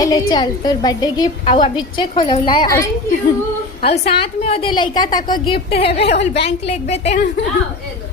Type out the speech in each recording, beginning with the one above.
ए ले चल तोर बर्थडे गिफ्ट और अभी चेक खोलौला थैंक यू। और साथ में ओदे लइका तक गिफ्ट हेबे और बैंक लेक बेते आओ, ए लो।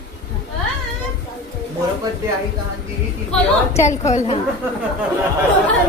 मोरो बर्थडे आई कहां दीदी खोलो। चल खोल हाँ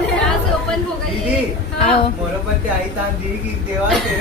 यहाँ से ओपन हो गई दीदी हाँ। आओ मोरो बर्थडे आई तान दीदी की देवा से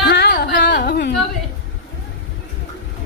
हाँ हाँ कब है?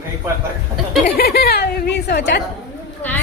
नहीं पता अभी भी सोचा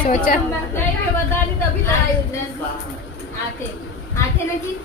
सोचा नहीं मैं बता रही तभी तो आई आते आते ना कि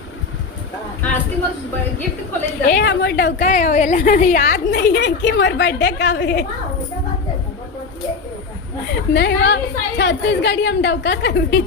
आज के मत गिफ्ट खोले ए हमर डौका है ओला याद नहीं है कि मोर बर्थडे कब है नहीं वो छत्तीसगढ़ी हम डौका करबे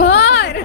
मोर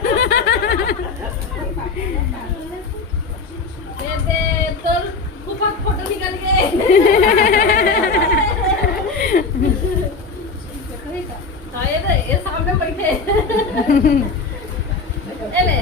दे तोर फूफा फोटो निकल गए ये सामने बैठे एले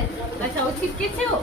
अच्छा वो चिपके छे हो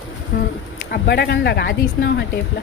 अब बड़ा कन लगा दीस ना वहाँ टेप ला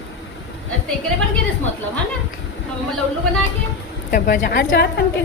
तेकरे बन के दस मतलब है ना हम मतलब उल्लू बना के तब बाजार जात हन के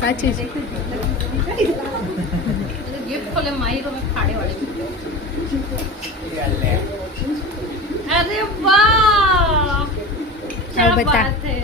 का चीज गिफ्ट खोले माई रो में खाड़े वाले अरे वाह क्या अब बता। बात है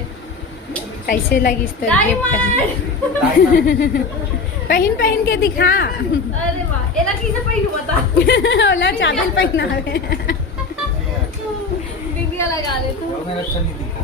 कैसे लगी इस तो गिफ्ट पहन पहन के दिखा अरे वाह एला किसे पहनू बता ओला चादर पहनावे बिंदिया लगा दे तू मेरा अच्छा नहीं दिखा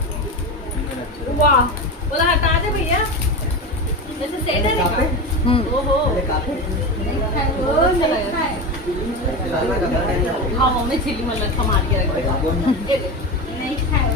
वाह बोला हटा दे भैया जैसे सेट है ना ओहो हाँ मम्मी छिली मतलब थमा के रख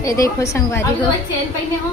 ये देखो संगवारी अभी हो तो चेन पहने हो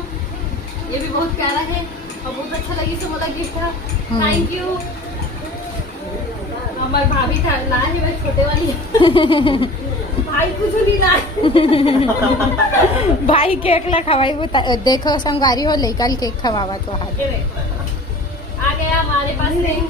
ये भी बहुत प्यारा है और बहुत अच्छा लगी तो मतलब गिफ्ट था थैंक यू हमारी भाभी था लाए है वही छोटे वाली भाई कुछ नहीं लाए भाई केक ला खवाई देखो संगवारी हो लेकल केक खवावा तो हाथ ये देखो। आ गया हमारे पास नहीं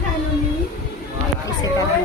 इसे पहना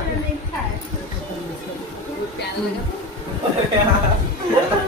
प्यारा लगा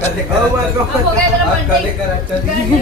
कदे कर अब हो गया मेरा कदे बर्थडे कर अच्छा दीदी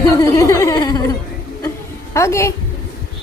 ओके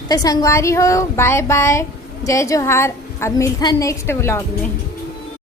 तो संगवारी हो बाय बाय जय जोहार अब मिलता नेक्स्ट व्लॉग में।